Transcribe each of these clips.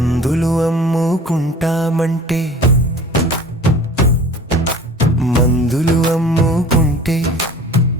మందులు అమ్ముకుంటామంటే మందులు అమ్ముకుంటే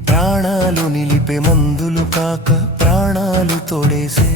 ప్రాణాలు నిలిపే మందులు కాక ప్రాణాలు తోడేసే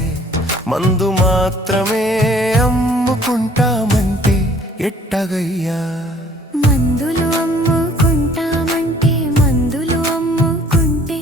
మందు మాత్రమే అమ్ముకుంటామంటే ఎట్టగయ్యా మందులు అమ్ముకుంటామంటే మందులు అమ్ముకుంటే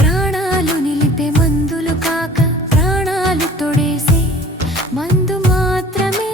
ప్రాణాలు నిలిపే మందులు కాక ప్రాణాలు తోడేసే మందు మాత్రమే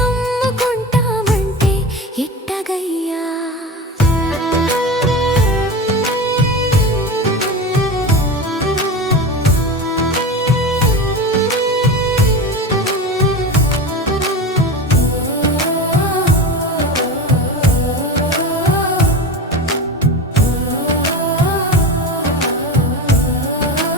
అమ్ముకుంటామంటే ఎట్టగయ్యా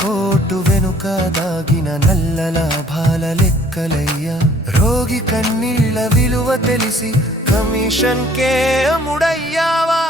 కోటు వెనుక దాగిన నల్ల లాభాల లెక్కలయ్యా రోగి కన్నీళ్ల విలువ తెలిసి కమిషన్ కే అమ్ముడయ్యావా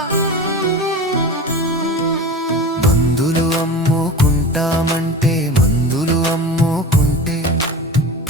మందులు అమ్ముకుంటామంటే మందులు అమ్ముకుంటే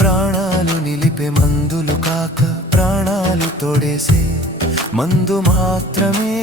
ప్రాణాలు నిలిపే మందులు కాక ప్రాణాలు తోడేసే మందు మాత్రమే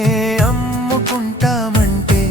అమ్ముకుంటామంటే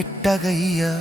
ఎట్టగయ్యా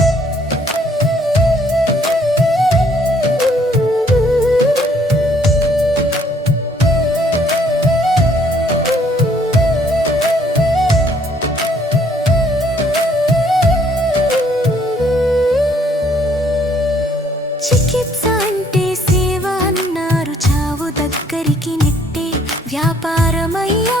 చికిత్స అంటే సేవ అన్నారు చావు దగ్గరికి నెట్టే వ్యాపారమయ్యా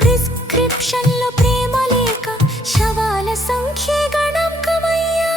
ప్రిస్క్రిప్షన్లో ప్రేమ లేక శవాల సంఖ్య గణాంకమయ్యా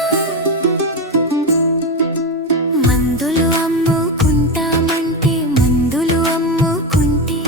మందులు అమ్ముకుంటామంటే మందులు అమ్ముకుంటే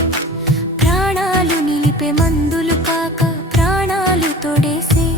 ప్రాణాలు నిలిపే మందులు కాక ప్రాణాలు తోడేసే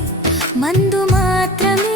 మందు మాత్రమే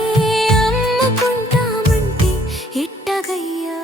ఎట్టగయ్యా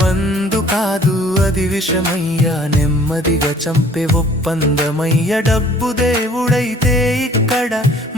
మందు కాదు అది విషమయ్యా నెమ్మదిగా చంపే ఒప్పందమయ్య డబ్బు దేవుడైతే ఇక్కడ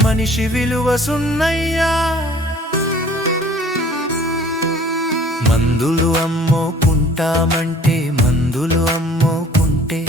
మనిషి విలువ సున్నయ్యా మందులు అమ్ముకుంటామంటే మందులు అమ్ముకుంటే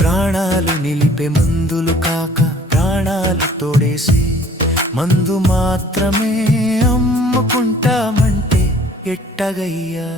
ప్రాణాలు నిలిపే మందులు కాక ప్రాణాలు తోడేసి మందు మాత్రమే అమ్ముకుంటామంటే ఎట్టగయ్యా